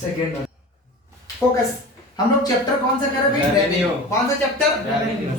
Second focus. हम लोग chapter कौन सा कर रहे हैं भाई? रेवेन्यू। कौन सा चैप्टर?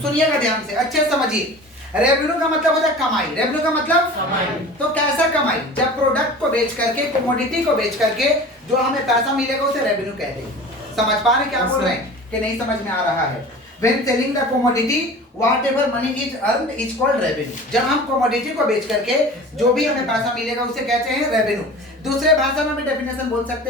सुनिएगा समझिए, अच्छे समझिए। रेवेन्यू का मतलब होता है कमाई। रेवेन्यू का मतलब कमाई। तो कैसा कमाई? जब प्रोडक्ट को बेच करके, कमोडिटी को बेच करके जो हमें पैसा मिलेगा उसे रेवेन्यू कहते हैं। समझ पा रहे हैं क्या बोल रहे हैं कि नहीं समझ में आ रहा है? When selling the commodity, whatever money is earned is called revenue. जब हम कमोडिटी को बेच करके जो भी हमें पैसा मिलेगा उसे कहते हैं रेवेन्यू। दूसरे भाषा में भी डेफिनेशन बोल सकते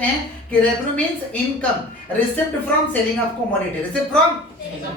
हैं कि revenue means income received from selling of commodity. Received from,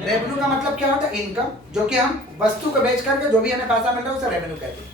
revenue का मतलब क्या होता है? इनकम, जो कि हम वस्तु को बेच करके जो भी हमें पैसा मिल रहा है उसे रेवेन्यू कहते हैं।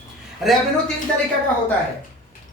रेवेन्यू तीन तरीके का होता है,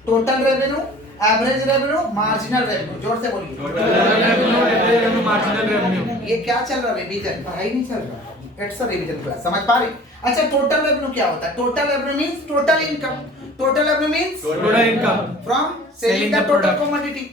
total revenue, average revenue, marginal revenue. जोर से बोलिए। Total revenue, average revenue, marginal revenue. ये क्या चल रहा है? रिवीजन, पढ़ाई नहीं चल रहा, इट्स अ रिवीजन क्लास। समझ पा रहे? अच्छा, टोटल रेवेन्यू क्या होता है? Total revenue means total income. Total revenue means total income from selling the total commodity,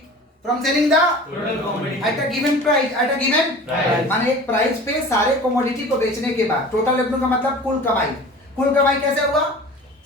from selling the total commodity eight a given price. At a given price, माने एक price पे सारे commodity को बेचने के बाद। टोटल रेवेन्यू का मतलब कुल कमाई। कुल कमाई कैसे हुआ?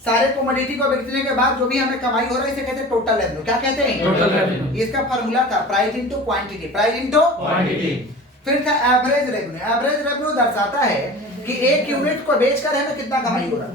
सारे कमोडिटी को बेचने के बाद जो भी हमें कमाई हो रहा है इसे कहते हैं टोटल रेवेन्यू। क्या कहते हैं? Total revenue. इसका फार्मूला था price into quantity, price into quantity. फिर था एवरेज रेवेन्यू। एवरेज रेवेन्यू दर्शाता है कि एक यूनिट को बेचकर हमें कितना कमाई हो रहा है।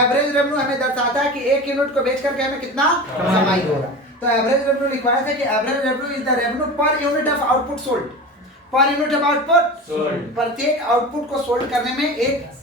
एवरेज रेवेन्यू हमें दर्शाता है कि एक यूनिट को बेच करके हमें कितना कमाई हो रहा है। तो एवरेज रेवेन्यू लिखवाया था कि average revenue is the revenue per unit of output sold. Per unit of output sold. प्रत्येक आउटपुट को सोल्ड करने में,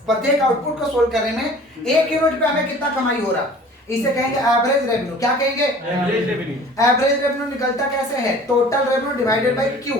प्रत्येक आउटपुट को सोल्ड करने में एक यूनिट पे हमें कितना कमाई हो रहा है, इसे कहेंगे एवरेज रेवेन्यू। क्या कहेंगे? Average revenue. एवरेज रेवेन्यू निकलता कैसे है? Total revenue divided by Q.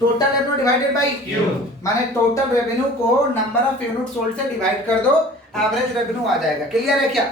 Total revenue divided by Q, माने टोटल रेवेन्यू को नंबर ऑफ यूनिट सोल्ड से डिवाइड कर दो, एवरेज रेवेन्यू आ जाएगा। क्लियर है क्या?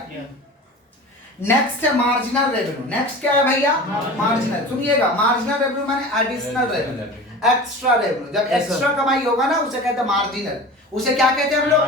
नेक्स्ट है मार्जिनल रेवेन्यू। नेक्स्ट क्या है भैया? मार्जिनल। सुनिएगा, मार्जिनल रेवेन्यू माने एडिशनल रेवेन्यू, एक्स्ट्रा रेवेन्यू। जब एक्स्ट्रा कमाई होगा ना उसे कहते हैं मार्जिनल। उसे क्या कहते हैं हम लोग?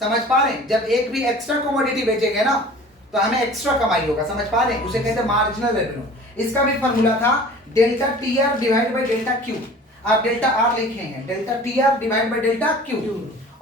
समझ पा रहे हैं? जब एक भी एक्स्ट्रा कमोडिटी बेचेंगे ना तो हमें एक्स्ट्रा कमाई होगा। समझ पा रहे हैं? उसे कहते हैं मार्जिनल रेवेन्यू। इसका भी फार्मूला था delta TR divide by delta Q. आप डेल्टा आर लिखे हैं, delta TR divide by delta Q.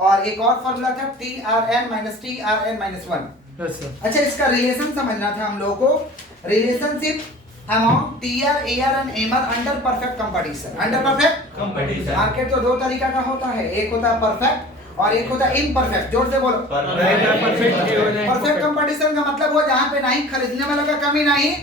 और एक और फार्मूला था टीआरएन माइनस टीआरएन माइनस 1। अच्छा, इसका रिलेशन समझना था हम लोगों को। Relationship among TR, AR and MR under perfect competition. Under perfect competition. Market तो दो तरीका का होता है, एक होता है परफेक्ट और एक होता है इम्परफेक्ट। जोर से बोलो। परफेक्ट कंपटीशन का मतलब वो जहाँ पे नहीं खरीदने वाला का कमी नहीं,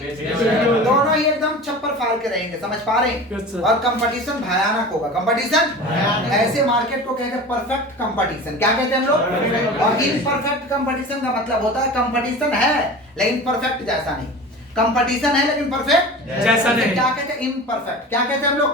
दोनों ही एकदम छप्पर फाड़ के रहेंगे। समझ पा रहे हैं? और कंपटीशन भयानक होगा। कंपटीशन ऐसे मार्केट को कहते हैं परफेक्ट कंपटीशन। क्या कहते हैं हम लोग? और इम्परफेक्ट कंपटीशन का मतलब होता है कंपटीशन है लेकिन परफेक्ट जैसा नहीं। कंपटीशन है लेकिन परफेक्ट जैसा नहीं। क्या कहते हैं? इम्परफेक्ट। क्या कहते हैं हम लोग?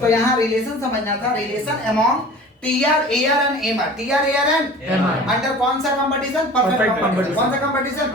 तो यहाँ रिलेशन समझना था, relation among TR, AR and MR. TR, AR and MR under कौन सा कंपटीशन? Perfect competition. कौन सा कंपटीशन?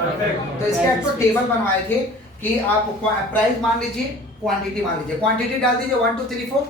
तो इसके एक तो टेबल बनवाए थे कि आप प्राइस मान लीजिए, क्वांटिटी मान लीजिए। क्वांटिटी डाल दीजिए 1 2 3 4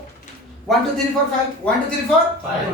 1 2 3 4 5 1 2 3 4।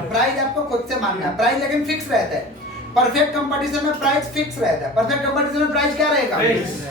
प्राइस आपको खुद से मानना है, प्राइस लेकिन फिक्स रहता है। परफेक्ट कंपटीशन में प्राइस फिक्स रहता है। परफेक्ट कंपटीशन में प्राइस क्या रहेगा?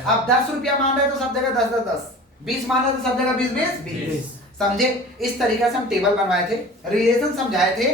आप 10 रुपया मान रहे हो तो सब जगह 10 10 10, 20 मान रहे हो तो सब जगह 20 20 20। समझे? इस तरीके से हम टेबल बनवाए थे, रिलेशन समझाए थे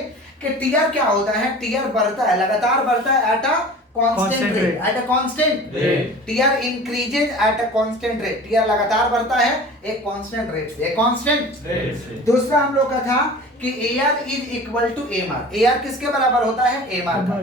कि टीआर क्या होता है। टीआर बढ़ता है, लगातार बढ़ता है at a constant rate. At a constant rate TR increases at a constant rate. TR लगातार बढ़ता है एक कांस्टेंट रेट से, एक कांस्टेंट रेट। दूसरा हम लोग का था कि AR is equal to MR. AR किसके बराबर होता है? एमआर का।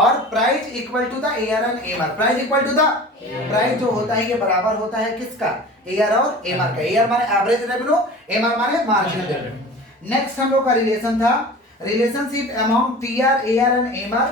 और price equal to the AR and MR. Price equal to the price जो होता है ये बराबर होता है किसका? एआर और एमआर का। एआर माने एवरेज रेवेन्यू, एमआर माने मार्जिनल रेवेन्यू। नेक्स्ट हम लोग का रिलेशन था relationship among TR, AR and MR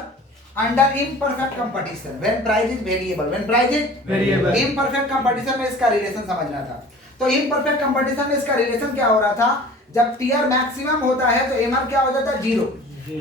under imperfect competition when price is variable. When price is variable, imperfect competition में इसका रिलेशन समझना था। तो इम्परफेक्ट कंपटीशन में इसका रिलेशन क्या हो रहा था? जब टीआर मैक्सिमम होता है तो एमआर क्या हो जाता है? 0।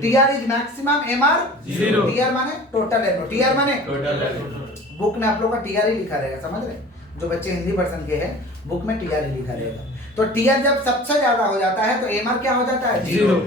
TR is maximum, MR 0। TR माने टोटल रेवेन्यू। टीआर माने टोटल रेवेन्यू। बुक में आप लोग का टीआर ही लिखा रहेगा। समझ रहे? जो बच्चे हिंदी वर्जन के हैं बुक में टीआर ही लिखा रहेगा। तो टीआर जब सबसे ज्यादा हो जाता है तो एमआर क्या हो जाता है? 0।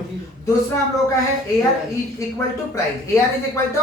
दूसरा हम लोग का है AR is equal to price. AR is equal to,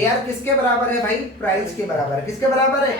AR किसके बराबर है भाई? प्राइस के बराबर है। किसके बराबर है?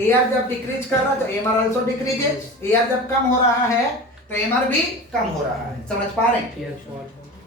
एआर जब डिक्रीज कर रहा है तो एमआर आल्सो डिक्रीजेज। एआर जब कम हो रहा है तो एमआर भी कम हो रहा है। समझ पा रहे हैं?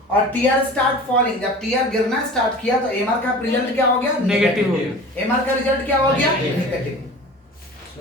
और टीआर स्टार्ट फॉलिंग, जब टीआर गिरना स्टार्ट किया तो एमआर का रिजल्ट क्या हो गया? नेगेटिव हो गया। एमआर का रिजल्ट क्या हो गया? नेगेटिव।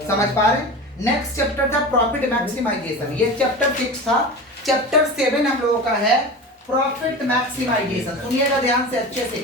समझ पा रहे हैं? नेक्स्ट चैप्टर था प्रॉफिट मैक्सिमाइजेशन, ये चैप्टर 6 था। चैप्टर 7 हम लोगों का है प्रॉफिट मैक्सिमाइजेशन। सुनिएगा ध्यान से अच्छे से,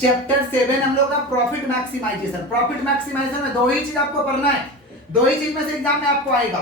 चैप्टर 7 हम लोग का प्रॉफिट मैक्सिमाइजेशन। प्रॉफिट मैक्सिमाइजेशन में दो ही चीज आपको पढ़ना है, दो ही चीज में से एग्जाम में आपको आएगा।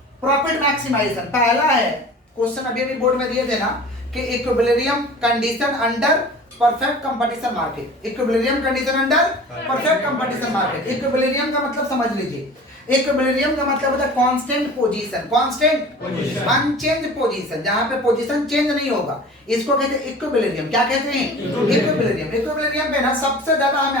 प्रॉफिट मैक्सिमाइजेशन पहला है, क्वेश्चन अभी अभी बोर्ड में दिए थे ना कि equilibrium condition under perfect competition market. Equilibrium condition under perfect competition market. Equilibrium का मतलब समझ लीजिए, इक्विलिब्रियम का मतलब होता है constant position, constant unchange position, जहां पे पोजीशन चेंज नहीं होगा, इसको कहते हैं इक्विलिब्रियम। क्या कहते हैं? इक्विलिब्रियम। इक्विलिब्रियम पे ना सबसे ज्यादा हमें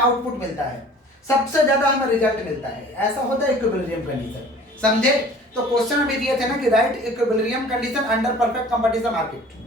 आउटपुट मिलता है, सबसे ज्यादा हमें रिजल्ट मिलता है, ऐसा होता है इक्विलिब्रियम कंडीशन। समझे? तो क्वेश्चन अभी दिए थे ना कि right equilibrium condition under perfect competition market.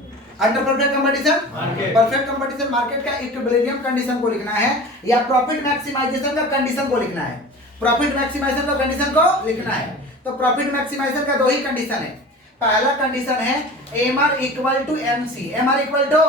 Under perfect competition, perfect competition market का इक्विलिब्रियम कंडीशन को लिखना है या प्रॉफिट मैक्सिमाइजेशन का कंडीशन को लिखना है। प्रॉफिट मैक्सिमाइजेशन का कंडीशन को लिखना है। तो प्रॉफिट मैक्सिमाइजेशन का दो ही कंडीशन है। पहला कंडीशन है MR equal to MC. MR equal to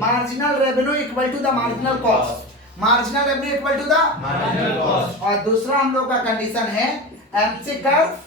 marginal revenue equal to the marginal cost. Marginal revenue equal to the marginal cost. और दूसरा हम लोग का कंडीशन है MC curve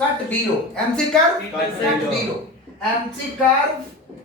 cut below. MC curve cut below, MC curve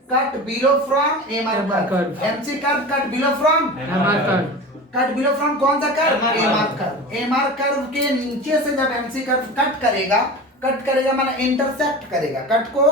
cut below from MR curve. MC curve cut below from MR curve. Cut below from कौन सा curve? MR curve. MR curve के नीचे से जब MC curve cut करेगा, cut करेगा माने intersect करेगा। कट को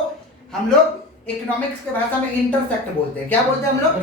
हम लोग इकोनॉमिक्स के भाषा में इंटरसेक्ट बोलते हैं। क्या बोलते हैं हम लोग?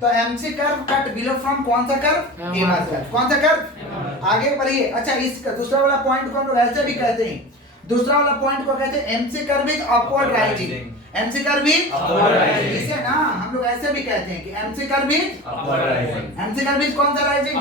तो MC curve cut below from कौन सा कर्व? MR curve. कौन सा कर्व? आगे बढ़िए। अच्छा, इसका दूसरा वाला पॉइंट को हम लोग ऐसे भी कहते हैं, दूसरा वाला पॉइंट को कहते हैं MC curve is upward rising. MC curve is upward rising, इसे ना हम लोग ऐसे भी कहते हैं कि MC curve is upward rising. MC curve is कौन सा राइजिंग?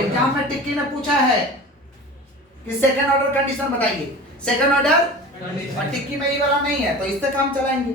एग्जाम में टिक्की में पूछा है कि सेकंड ऑर्डर कंडीशन बताइए। सेकंड ऑर्डर और टिक्की में ये वाला नहीं है, तो इससे काम चलाएंगे।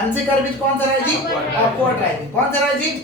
एमसी कर्व इज कौन सा राइजिंग? Upward rising. कौन सा rising?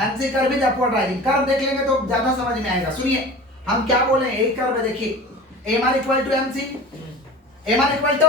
MC curve is upward rising. Curve देख लेंगे तो ज्यादा समझ में आएगा। सुनिए हम क्या बोले, एक कर्व देखिए, MR equal to MC. MR equal to,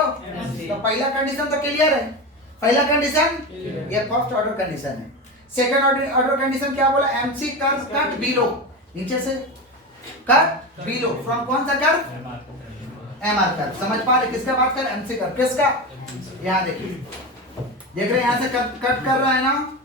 तो पहला कंडीशन तो क्लियर है। पहला कंडीशन ये फर्स्ट ऑर्डर कंडीशन है। सेकंड ऑर्डर कंडीशन क्या बोला? एमसी कर्व कट बिलो, नीचे से कट बिलो फ्रॉम कौन सा कर्व? MR curve. समझ पा रहे किसका बात कर? MC curve. किसका? यहां देखिए, देख रहे हैं यहां से कट कर रहा है ना,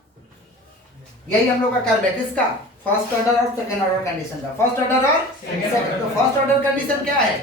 यही हम लोग का कर्व है। किसका? फर्स्ट ऑर्डर और सेकंड ऑर्डर कंडीशन का। फर्स्ट ऑर्डर और सेकंड। तो फर्स्ट ऑर्डर कंडीशन क्या है?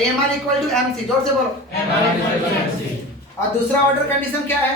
MR equal to MC. जोर से बोलो, एमआर इक्वल टू एमसी। और दूसरा ऑर्डर कंडीशन क्या है?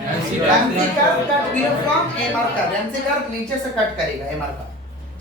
MC curve cut below from MR curve. MC curve नीचे से कट करेगा एमआर का।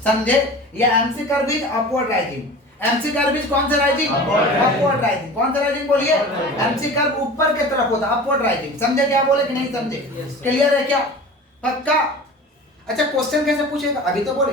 समझे? ये MC curve is upward rising. MC curve is कौन सा राइजिंग? Upward rising. कौन सा राइजिंग बोलिए? एमसी कर्व ऊपर की तरफ होता है, अपवर्ड राइजिंग। समझे क्या बोले कि नहीं समझे? क्लियर है क्या? पक्का? अच्छा, क्वेश्चन कैसे पूछेगा? अभी तो बोले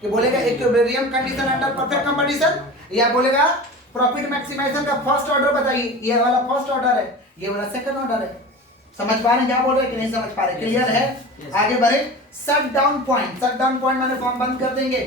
कि बोलेगा equilibrium condition under perfect competition, या बोलेगा प्रॉफिट मैक्सिमाइजेशन का फर्स्ट ऑर्डर बताइए। ये वाला फर्स्ट ऑर्डर है, ये वाला सेकंड ऑर्डर है। समझ पा रहे हैं क्या बोल रहे हैं कि नहीं समझ पा रहे? क्लियर है? आगे बढ़े। Shut down point. Shut down point माने फॉर्म बंद कर देंगे।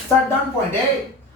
शट डाउन पॉइंट है,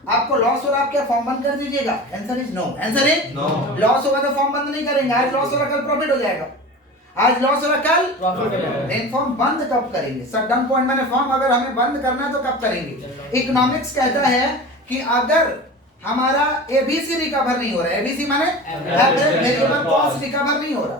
आपको लॉस हो रहा, आप क्या फॉर्म बंद कर दीजिएगा? Answer is no. Answer is no. Loss होगा तो फॉर्म बंद नहीं करेंगे। आज लॉस हो रहा, कल प्रॉफिट हो जाएगा। आज लॉस हो रहा, कल प्रॉफिट हो जाएगा। लेकिन फॉर्म बंद कब करेंगे? शट डाउन पॉइंट माने फॉर्म अगर हमें बंद करना है तो कब करेंगे? इकोनॉमिक्स कहता है कि अगर हमारा एबीसी रिकवर नहीं हो रहा है, एबीसी माने एवरेज वेरिएबल कॉस्ट रिकवर नहीं हो रहा,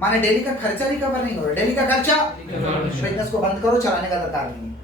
माने डेली का खर्चा रिकवर नहीं हो रहा। डेली का खर्चा, बिजनेस को बंद करो, चलाने का दरकार नहीं है।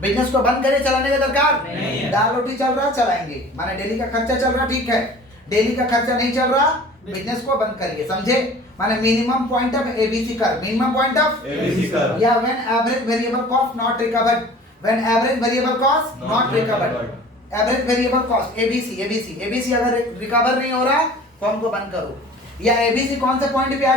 बिजनेस को बंद करिए, चलाने का दरकार नहीं है। दाल रोटी चल रहा, चलाएंगे, माने डेली का खर्चा चल रहा, ठीक है। डेली का खर्चा नहीं चल रहा, बिजनेस को बंद करिए। समझे? माने minimum point of ABC curve. Minimum point of ABC curve, या when average variable cost not recovered. When average variable cost not recovered. Average variable cost ABC, ABC अगर रिकवर नहीं हो रहा, फॉर्म को बंद करो। या एबीसी कौन सा पॉइंट पे आ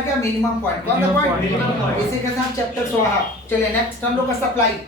गया? Minimum point. कौन सा पॉइंट? इसी के साथ चैप्टर 16। चलिए नेक्स्ट हम लोग का सप्लाई।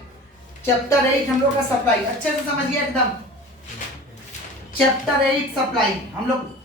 चैप्टर 8 हम लोग का सप्लाई। अच्छे से समझिए एकदम। चैप्टर 8 सप्लाई हम लोग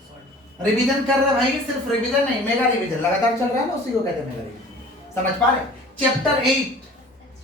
रिवीजन कर रहे हैं भाई, सिर्फ रिवीजन नहीं, मेगा रिवीजन लगातार चल रहा है ना, उसी को कहते हैं मेगा रिवीजन। समझ पा रहे? Chapter 8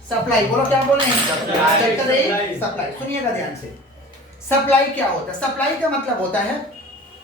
supply. बोलो क्या बोल रहे हैं? Chapter 8 supply. सुनिएगा ध्यान से। सप्लाई क्या होता है? सप्लाई का मतलब होता है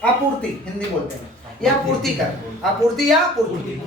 आपूर्ति, हिंदी बोलते हैं, या पूर्ति कर। आपूर्ति या पूर्ति।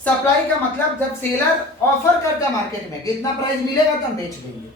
सप्लाई का मतलब जब सेलर ऑफर करता मार्केट में कि इतना प्राइस मिलेगा तो हम बेच देंगे,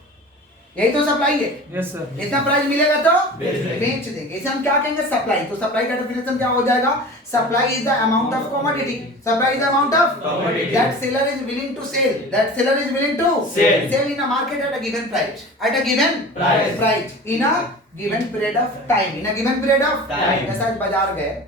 यही तो सप्लाई है। Yes sir. इतना प्राइस मिलेगा तो बेच बेच देंगे। इसे हम क्या कहेंगे? सप्लाई। तो सप्लाई का डेफिनेशन क्या हो जाएगा? Supply is the amount of commodity. Supply is the amount of Commodity. That seller is willing to sell, that seller is willing to Sell. Sell in a market at a given price, at a given Price. Price in a given period of time, in a given period of Time. जैसे आज बाजार गए,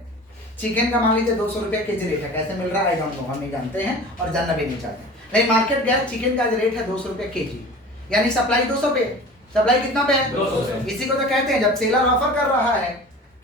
chicken का मान लीजिए 200 रुपए KG rate है, कैसे मिल रहा है आई डोंट नो, हम नहीं जानते हैं और जानना भी नहीं चाहते। लेकिन मार्केट गया, चिकन का रेट है 200 रुपए केजी, यानी सप्लाई 200 पे, सप्लाई कितना पे है? 200 पे। इसी को तो कहते हैं जब सेलर ऑफर कर रहा है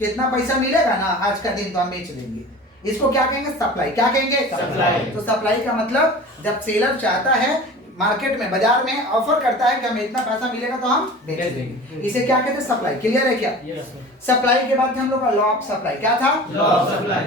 कितना पैसा मिलेगा ना आज का दिन तो हम बेच देंगे, इसको क्या कहेंगे? सप्लाई। क्या कहेंगे? सप्लाई। तो सप्लाई का मतलब जब सेलर चाहता है, मार्केट में, बाजार में ऑफर करता है कि हमें इतना पैसा मिलेगा तो हम बेच देंगे, इसे क्या कहते हैं? सप्लाई। क्लियर है क्या? Yes sir. सप्लाई के बाद हम लोग का लॉ ऑफ सप्लाई क्या था? Law of supply.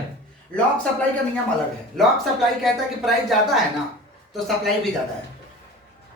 Law of supply का नियम अलग है। लॉ ऑफ सप्लाई कहता है कि प्राइस ज्यादा है ना तो सप्लाई भी ज्यादा है,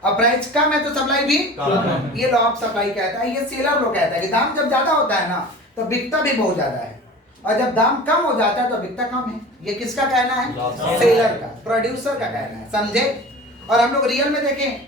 और प्राइस कम है तो सप्लाई भी कम है। ये लॉ ऑफ सप्लाई कहता है। ये सेलर लोग कहता है कि दाम जब ज्यादा होता है ना तो बिकता भी बहुत ज्यादा है, और जब दाम कम हो जाता है तो बिकता कम है। ये किसका कहना है? Law of सेलर का, प्रोड्यूसर का कहना है। समझे? और हम लोग रियल में देखें,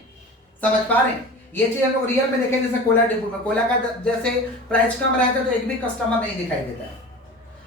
समझ पा रहे हैं? ये चीज हम लोग रियल में देखें, जैसे कोयला डिपो में कोयला का जैसे प्राइस कम रहता है तो एक भी कस्टमर नहीं दिखाई देता है,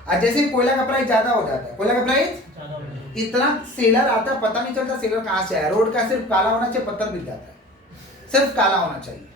और जैसे ही कोयला का प्राइस ज्यादा हो जाता है, कोयला का प्राइस इतना सेलर आता है पता नहीं चलता सेलर कहाँ से आया। रोड का सिर्फ काला होना चाहिए, पत्थर बिक जाता है, सिर्फ काला होना चाहिए।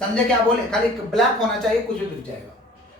समझे क्या बोले? खाली ब्लैक होना चाहिए, कुछ भी बिक जाएगा।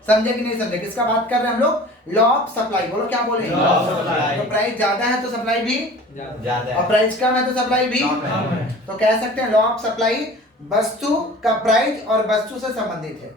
समझे कि नहीं समझे? किसका बात कर रहे हैं हम लोग? Law of supply. बोलो क्या बोले? Law of supply। तो प्राइस ज्यादा है तो सप्लाई भी, ज्यादा और प्राइस कम है तो सप्लाई भी कम है। तो कह सकते हैं लॉ ऑफ सप्लाई वस्तु का प्राइस और वस्तु से संबंधित है।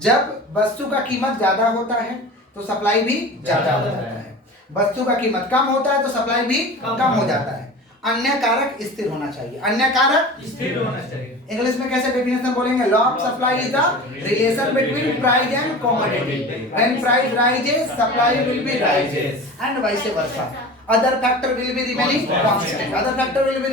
जब वस्तु का कीमत ज्यादा होता है तो सप्लाई भी ज्यादा हो जाता है, वस्तु का कीमत कम होता है तो सप्लाई भी कम हो जाता है। अन्य कारक स्थिर होना चाहिए, अन्य कारक स्थिर होना चाहिए। इंग्लिश में कैसे डेफिनेशन बोलेंगे? Law of supply is the relation between price and commodity. When price rises supply will be rises and vice versa. Other factor will be remaining constant, other factor will be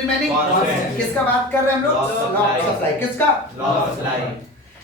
remaining Constant। किसका बात कर रहे हैं हम लोग? Law of law of supply। Supply. किसका? Law of supply.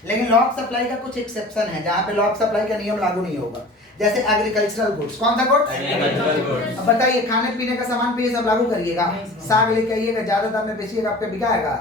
लेकिन law of supply का कुछ एक्सेप्शन है जहां पे लॉ ऑफ सप्लाई का नियम लागू नहीं होगा, जैसे एग्रीकल्चरल गुड्स। कौन सा गुड्स? Agricultural goods। अब बताइए, खाने पीने का सामान पे ये सब लागू करिएगा, साग लेके आइएगा ज्यादा दाम में बेचिएगा, आपका बिकाएगा?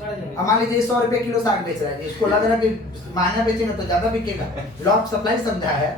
अब मान लीजिए 100 रुपए किलो साग बेच रहा है, इसको लग रहा है कि महंगा बेचेंगे तो ज्यादा बिकेगा। लॉ ऑफ सप्लाई समझा है?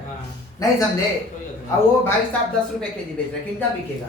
नहीं समझे? अब वो भाई साहब 10 रुपए केजी बेच रहे हैं, किनका बिकेगा?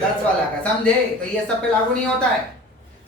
10 वाला का। समझे? तो ये सब पे लागू नहीं होता है।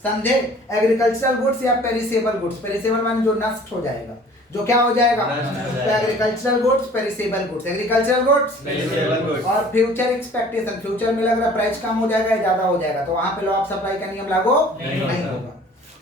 समझे? एग्रीकल्चरल गुड्स या पेरिसेबल गुड्स, पेरिसेबल माने जो नष्ट हो जाएगा, जो क्या हो जाएगा? नष्ट हो तो जाएगा। Agricultural goods, perishable goods, agricultural goods Perishable goods। और फ्यूचर एक्सपेक्टेशन, फ्यूचर में लग रहा प्राइस कम हो जाएगा या ज्यादा हो जाएगा, तो वहां पे लॉ ऑफ सप्लाई का नियम लागू नहीं नहीं होगा। होगा।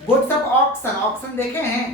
गुड्स ऑफ ऑक्शन, ऑक्शन देखे हैं?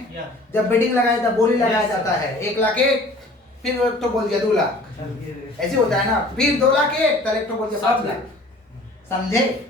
जब बिडिंग लगाया जाता, बोली लगाया जाता है, 1 लाख एक, फिर एक तो बोल दिया 2 लाख, ऐसे होता है ना, फिर 2 लाख एक, तो एक तो बोल दिया 5 लाख। समझे?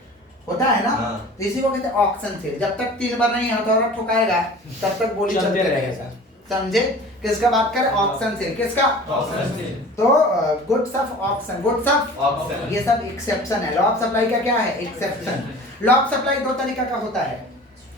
होता है ना? हाँ। तो इसी को कहते हैं ऑक्शन सेल। जब तक 3 बार नहीं हथौड़ा ठोकाएगा तब तक बोली चलते चलते रहेगा। रहेगा। समझे? किसका बात करें? Auction sale. किसका? Auction sale. तो goods of auction, goods of auction. ये सब एक्सेप्शन है। लॉ ऑफ सप्लाई का क्या है? एक्सेप्शन। लॉ ऑफ सप्लाई 2 तरीका का होता है,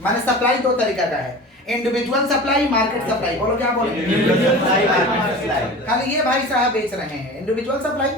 माने सप्लाई 2 तरीका का है, इंडिविजुअल सप्लाई, मार्केट सप्लाई। बोलो क्या बोले? Individual supply, market supply। खाली ये भाई साहब बेच रहे हैं इंडिविजुअल सप्लाई,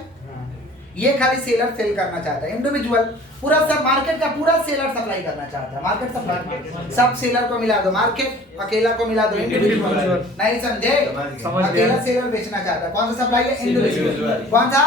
ये खाली सेलर सेल करना चाहता है। इंडिविजुअल पूरा सब मार्केट का पूरा सेलर सप्लाई करना चाहता है, मार्केट सप्लाई। सब सेलर को मिला दो मार्केट, अकेला को मिला दो इंडिविजुअल। नहीं समझे? समझ गए। अकेला सेलर बेचना चाहता है। कौन सा सप्लाई है? इंडिविजुअल। Individual। कौन सा?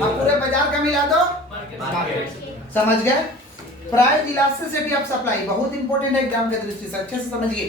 अब पूरे बाजार का मिला दो मार्केट। समझ गए? प्राइस इलास्टिसिटी ऑफ सप्लाई बहुत इंपॉर्टेंट है एग्जाम के दृष्टि से, अच्छे से समझिए।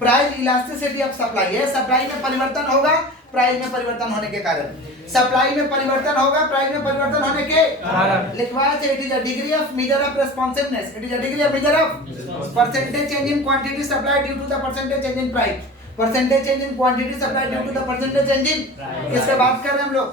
प्राइस इलास्टिसिटी ऑफ सप्लाई है, सप्लाई में परिवर्तन होगा प्राइस में परिवर्तन होने के कारण, सप्लाई में परिवर्तन होगा प्राइस में परिवर्तन होने के कारण। लिखवाया है it is a degree of measure of responsiveness, it is a degree of measure of percentage change in quantity supply due to the percentage change in price, percentage change in quantity supply due to the percentage change in, किससे बात कर रहे हैं हम लोग?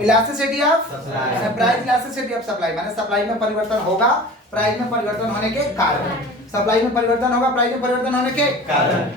Elasticity of Supply। Price elasticity of supply माने supply में परिवर्तन होगा प्राइस में परिवर्तन होने के कारण, सप्लाई में परिवर्तन होगा प्राइस में परिवर्तन होने के कारण।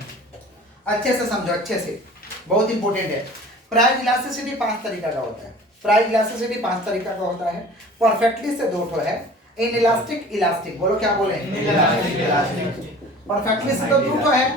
अच्छे से समझो, अच्छे से, बहुत इंपॉर्टेंट है। प्राइस इलास्टिसिटी 5 तरीका का होता है, प्राइस इलास्टिसिटी 5 तरीका का होता है। परफेक्टली से 2 ठो है, इन इलास्टिक इलास्टिक, बोलो क्या बोले? Inelastic, elastic। परफेक्टली से तो 2 ठो है,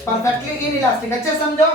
परफेक्टली इन इलास्टिक, अच्छे समझो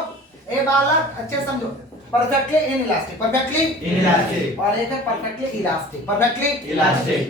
ए बालक, अच्छे समझो। Perfectly in elastic, perfectly Inelastic। और एक है परफेक्टली इलास्टिक, परफेक्टली Elastic।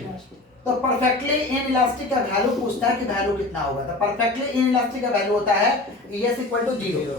तो परफेक्टली इनइलास्टिक का वैल्यू पूछता है कि वैल्यू कितना होगा। तो परफेक्टली इनइलास्टिक का वैल्यू होता है ES equal to 0।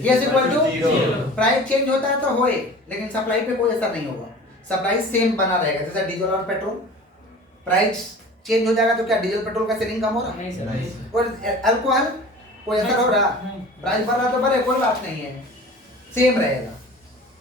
ES equal to 0। Price change होता है तो होए, लेकिन सप्लाई पे कोई असर नहीं होगा। सप्लाई सेम बना रहेगा, जैसे डीजल और पेट्रोल। प्राइस चेंज हो जाएगा तो क्या डीजल पेट्रोल का सेलिंग कम हो रहा है? और अल्कोहल कोई असर हो रहा? प्राइस बढ़ रहा तो बढ़े, कोई बात नहीं है, सेम रहेगा।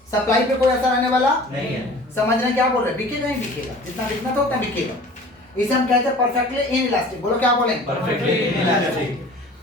सप्लाई पे कोई असर आने वाला नहीं है। समझ रहे हैं क्या बोल रहे हैं? बिकेगा ही बिकेगा, जितना बिकना था उतना बिकेगा। इसे हम कहते हैं परफेक्टली इनइलास्टिक। बोलो क्या बोलेंगे? Perfectly inelastic.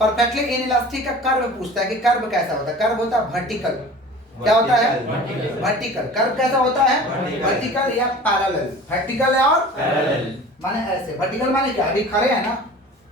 परफेक्टली इनइलास्टिक का कर्व पूछता है कि कर्व कैसा होता है। कर्व होता है वर्टिकल। क्या होता है? वर्टिकल। कर्व कैसा होता है? वर्टिकल या पैरेलल। वर्टिकल और पैरेलल माने ऐसे। वर्टिकल माने क्या? अभी खड़े हैं ना,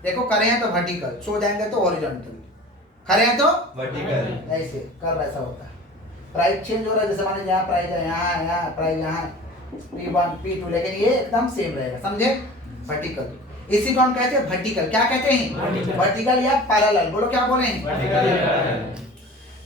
देखो खड़े हैं तो वर्टिकल, सो जाएंगे तो हॉरिजॉन्टल, खड़े हैं तो वर्टिकल। ऐसे कर्व ऐसा होता है। प्राइस चेंज हो रहा है, जैसे माने यहाँ प्राइस है, यहाँ प्राइस, यहाँ P1 P2, लेकिन ये एकदम सेम रहेगा। समझे? वर्टिकल। इसी को हम कहते हैं वर्टिकल। क्या कहते हैं? वर्टिकल या पैरेलल। बोलो क्या बोले?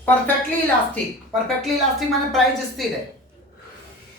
Perfectly elastic. परफेक्टली इलास्टिक माने प्राइस स्थिर है।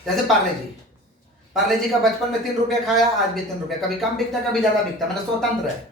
जैसे पार्ले जी का बचपन में 3 रुपए खाया, आज भी 3 रुपए, कभी कम बिकता कभी ज्यादा बिकता, मतलब स्वतंत्र है।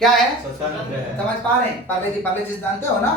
क्या है? स्वतंत्र है। समझ पा रहे हैं? पार्ले जी जानते हो ना?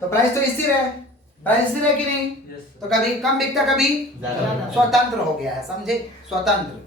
तो प्राइस तो स्थिर है। प्राइस स्थिर है कि नहीं? तो कभी कम बिकता कभी स्वतंत्र हो गया है। समझे? स्वतंत्र।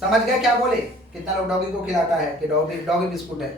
समझ गए क्या बोले? कितना लोग डॉगी को खिलाता है कि डॉगी बिस्कुट है।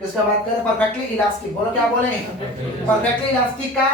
किसका बात कर रहे हैं? Perfectly elastic. बोलो क्या बोले? परफेक्टली इलास्टिक का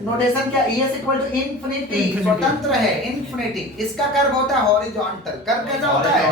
नोटेशन क्या? ES equal to infinity. स्वतंत्र है, इन्फिनिटी। इसका कर्व होता है हॉरिजॉन्टल। कर्व कैसा होता है?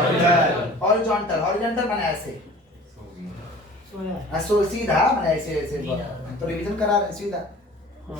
हॉरिजॉन्टल। हॉरिजॉन्टल माने ऐसे, सो सीधा माने ऐसे ऐसे। तो रिवीजन करा रहे, सीधा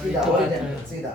सीधा हॉरिजॉन्टल, सीधा।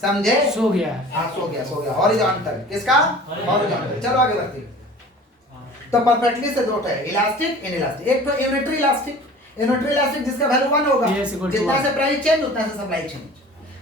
समझे? सो गया। हाँ सो गया। हॉरिजॉन्टल। किसका? हॉरिजॉन्टल। चलो आगे बढ़ते हैं। तो परफेक्टली से दो है, इलास्टिक इनइलास्टिक। एक तो यूनिटरी इलास्टिक। यूनिटरी इलास्टिक जिसका वैल्यू 1 होगा। जितना से प्राइस चेंज उतना से सप्लाई चेंज,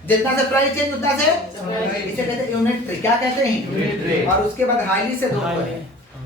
जितना से प्राइस चेंज उतना से इसे कहते हैं यूनिटरी। क्या कहते हैं? यूनिटरी। और उसके बाद हाईली से दो है।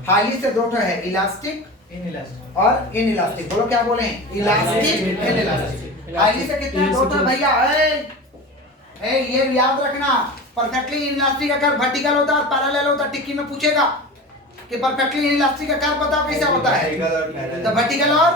हाईली से दो है इलास्टिक और इनइलास्टिक। बोलो क्या बोले? Elastic inelastic. हाईली से कितने दो भैया? ये याद रखना, परफेक्टली इनइलास्टिक का कर्व वर्टिकल होता है और पैरेलल होता है। टिक्की में पूछेगा कि परफेक्टली इलास्टिक का कर्व बताओ कैसा होता है? तो वर्टिकल और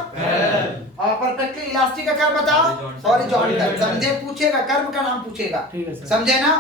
परफेक्टली इलास्टिक का कर्व बताओ हॉरिजॉन्टल। समझे? पूछेगा, कर्व का नाम पूछेगा। समझे ना?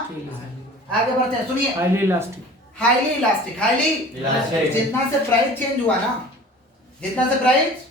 आगे बढ़ते हैं, सुनिए। Highly elastic. Highly elastic. Highly elastic जितना से प्राइस चेंज हुआ ना, जितना से प्राइस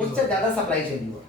उससे ज्यादा सप्लाई चेंज हुआ।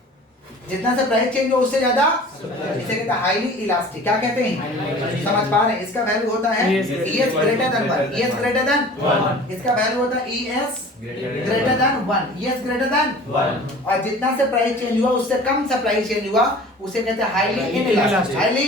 जितना से प्राइस चेंज हो उससे ज्यादा, इसे कहते हैं हाईली इलास्टिक। क्या कहते हैं? समझ पा रहे हैं? इसका वैल्यू होता है ES greater than 1। ES greater than 1। इसका वैल्यू होता है ES greater than 1। ES greater than 1। और जितना से प्राइस चेंज हुआ उससे कम सप्लाई चेंज हुआ उसे कहते हैं हाईली इनइलास्टिक। हाईली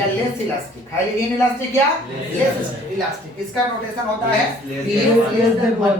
या लेस इलास्टिक। हाईली इनइलास्टिक या लेस इलास्टिक। इसका नोटेशन होता है ES less than 1।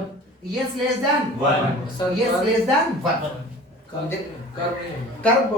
ES less than 1। ES less than 1। Curve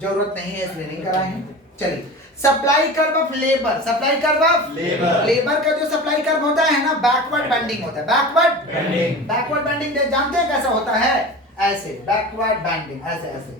जरूरत नहीं है इसलिए नहीं कराए हैं। चलिए, supply curve of labour. Supply curve of labour का जो सप्लाई कर्व होता है ना, बैकवर्ड बेंडिंग होता है। बैकवर्ड बेंडिंग जानते हैं कैसा होता है? ऐसे बैकवर्ड बेंडिंग, ऐसे ऐसे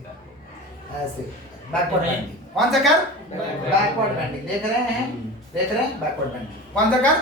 ऐसे बैकवर्ड बेंडिंग। कौन सा कर्व? Backward bending. देख रहे हैं बैकवर्ड बेंडिंग। कौन सा कर्व?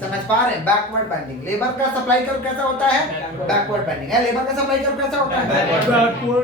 समझ पा रहे हैं? Backward bending. लेबर का सप्लाई कर्व कैसा होता है? बैकवर्ड बेंडिंग है। लेबर का सप्लाई कर्व कैसा होता है?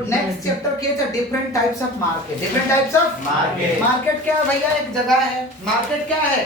नेक्स्ट चैप्टर के different types of market. Different types of market. Market क्या है भैया? एक जगह है। मार्केट क्या है?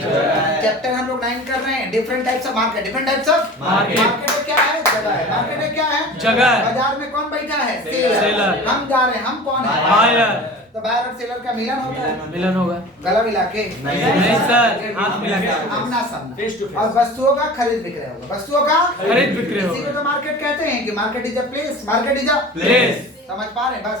चैप्टर हम लोग 9 कर रहे हैं। Different types of market. Different types of market क्या है? जगह है। मार्केट क्या है? जगह। बाजार में कौन बैठा है? सेलर। हम जा रहे हैं, हम कौन है? बायर। तो बायर और सेलर का मिलन होता है। मिलन होगा। गला मिला के नहीं सर, हाथ मिला के। आमना सामना। और वस्तुओं का खरीद बिक्री होगा। वस्तुओं का खरीद बिक्री होगा। इसी को तो मार्केट कहते हैं कि market is a place. Market is a place. समझ पा रहे हैं? बस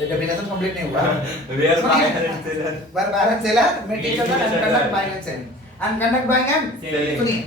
डेफिनेशन कंप्लीट नहीं हुआ। बायर एंड सेलर में टीचर का conduct buying and selling and conduct buying and. सुनिए,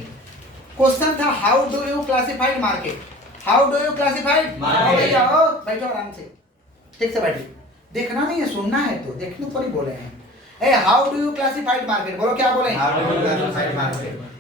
क्वेश्चन था how do you classified market? How do you classified market? जाओ बैठो आराम से, ठीक से बैठिए। देखना नहीं है, सुनना है। तो देखने पर ही बोले हैं। A how do you classified market? बोलो क्या बोले?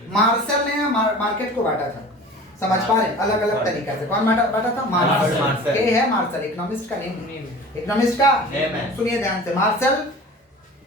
मार्शल ने मार्केट को बांटा था। समझ पा रहे? अलग अलग तरीका से। कौन बांटा था? मार्शल। ये है मार्शल, इकोनॉमिस्ट का नेम। इकोनॉमिस्ट का सुनिए ध्यान से। मार्शल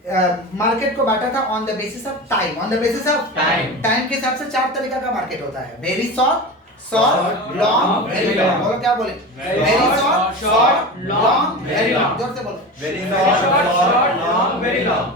मार्केट को बांटा था on the basis of time, on the basis of Time. Time के हिसाब से 4 तरीका का मार्केट होता है, very short, short, long, very long. बोलो क्या बोले? Very short, short, long, very long. जोर से बोलो। Very short, short, long, very long.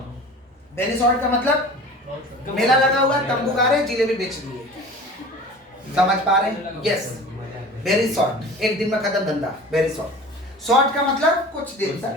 Very short का मतलब मेला लगा हुआ, तंबू गा रहे, जिलेबी बेच दिए। समझ पा रहे हैं? यस। वेरी शॉर्ट, एक दिन में खत्म धंधा, वेरी शॉर्ट। शॉर्ट का मतलब कुछ दिन तक,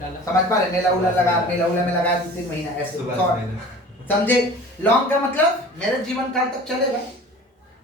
समझ पा रहे? मेला उला लगा, मेला उला में लगा 2-3 महीना, ऐसे शॉर्ट। समझे? लॉन्ग का मतलब मेरे जीवन काल तक चलेगा,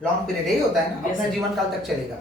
लॉन्ग पीरियड यही होता है ना, अपने जीवन काल तक चलेगा।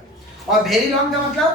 और वेरी लॉन्ग का मतलब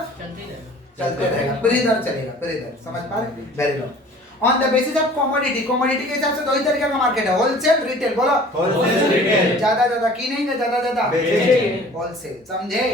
चलते रहेगा, पीरियड चलेगा, पीरियड। समझ पा रहे? Very long. On the basis of commodity, commodity के हिसाब से 2 ही तरीके का मार्केट है, होलसेल, रिटेल। बोलो Wholesale, retail. ज्यादा किनेंगे, ज्यादा बेचेंगे। होलसेल। समझे?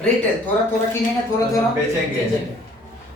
रिटेल थोड़ा किनेंगे, थोड़ा बेचेंगे।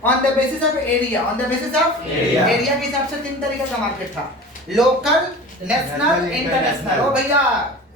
On the basis of area, on the basis of Area. Area के हिसाब से 3 तरीके का मार्केट था, लोकल, नेशनल, इंटरनेशनल। ओ भैया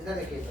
इधर देखिए,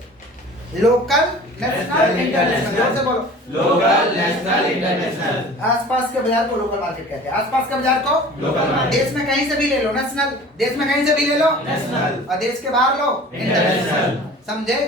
लोकल, नेशनल, इंटरनेशनल। जोर से बोलो। Local, national, international. आसपास के बाजार को लोकल मार्केट कहते हैं, आसपास के बाजार को Local market. देश में कहीं से भी ले लो नेशनल, देश में कहीं से भी ले लो National. और देश के बाहर लो इंटरनेशनल। International. समझे?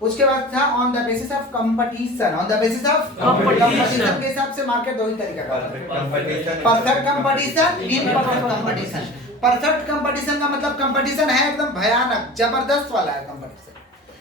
उसके बाद था on the basis of competition, on the basis of Competition. के हिसाब से मार्केट 2 ही तरीका का होता है, Competition. Perfect competition, imperfect competition. Perfect competition का मतलब कंपटीशन है एकदम भयानक, जबरदस्त वाला है कंपटीशन,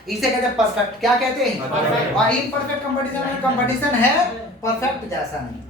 इसे कहते हैं परफेक्ट। क्या कहते हैं? Perfect. और इम्परफेक्ट कंपटीशन में कंपटीशन है परफेक्ट जैसा नहीं।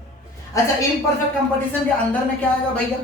अच्छा, इम्परफेक्ट कंपटीशन के अंदर में क्या आएगा भैया?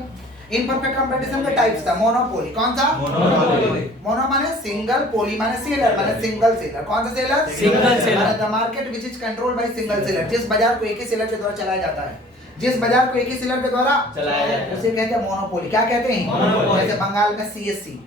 इम्परफेक्ट कंपटीशन के टाइप्स था, मोनोपोली। कौन सा? Monopoly. मोनो माने सिंगल, पोली माने सेलर, माने सिंगल सेलर। कौन सा seller? Single seller. The market which is controlled by single seller, जिस बाजार को एक ही सेलर के द्वारा चलाया जाता है, जिस बाजार को एक ही सेलर के द्वारा चलाया जाता है। उसे कहते हैं मोनोपोली। क्या कहते हैं? Monopoly. जैसे बंगाल में सीएससी,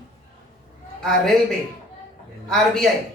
रेलवे, आरबीआई,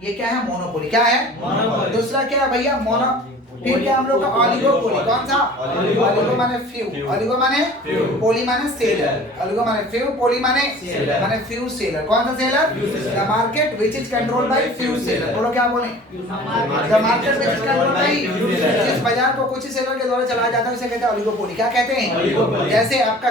ये क्या है? मोनोपोली। क्या है? Monopoly. दूसरा क्या है भैया? मोनो। फिर क्या हम लोग का? ऑलिगोपोली। कौन सा? Oligopoly. ऑलिगो माने फ्यू, ऑलिगो माने Few. पोली माने सेलर, ऑलिगो माने फ्यू, पोली माने Seller. माने फ्यू सेलर। कौन सा seller? Few seller. The market which is controlled by few seller. बोलो क्या बोले? The market which is controlled by Few seller. जिस बाजार को कुछ ही सेलर के द्वारा चलाया जाता है उसे कहते हैं ऑलिगोपोली। क्या कहते हैं? Oligopoly. जैसे आपका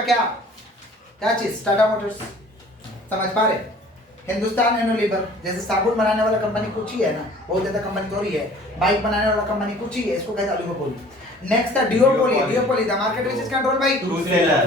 क्या चीज? टाटा मोटर्स। समझ पा रहे? हिंदुस्तान यूनिलीवर, जैसे साबुन बनाने वाला कंपनी कुछ ही है ना, बहुत ज्यादा कंपनी थोड़ी है। बाइक बनाने वाला कंपनी कुछ ही है, इसको कहते हैं ऑलिगोपोली। नेक्स्ट है डिओपोली। डिओपोली, the market which is controlled by Two seller.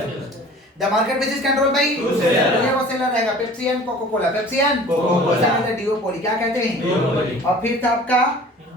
The market which is controlled by Two seller. ये वो सेलर रहेगा, Pepsi and Coca Cola, Pepsi and Coca-Cola. इसे कहते हैं डिओपोली। क्या कहते हैं? Duopoly. और फिर था आपका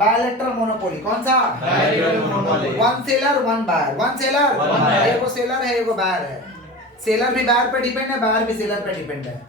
बायलैटरल मोनोपोली। कौन सा? Bilateral monopoly. One seller one buyer, one seller One buyer. एगो सेलर है, एगो बायर है। सेलर भी बायर पे डिपेंड है, बायर भी सेलर पे डिपेंड है।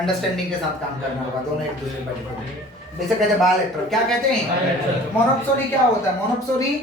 अंडरस्टैंडिंग के साथ काम करना होगा, दोनों एक दूसरे पर डिपेंड है। जैसे कहते हैं बायलैटरल। क्या कहते हैं? Bilateral. मोनोपोली क्या होता है? मोनोपोली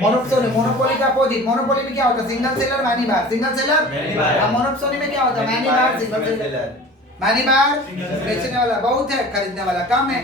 मोनोपोली का अपोजिट। मोनोपोली में क्या होता है? Single seller, many buyer, single seller. Many buyer. और मोनोपोली में क्या होता है? Many buyer, single seller. Many buyer, बेचने वाला बहुत है, खरीदने वाला कम है।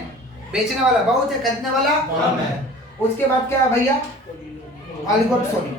बेचने वाला बहुत है, खरीदने वाला कम है। उसके बाद क्या है भैया? ऑलिगोपोली।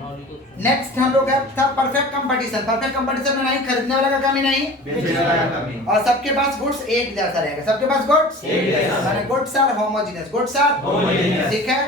नेक्स्ट हम लोग था परफेक्ट कंपटीशन। परफेक्ट कंपटीशन में नहीं खरीदने वाला का कमी नहीं, बेचने वाला कमी। और सबके पास गुड्स एक जैसा रहेगा। सबके पास गुड्स एक जैसा। माने goods are homogeneous, goods are Homogeneous. ठीक है।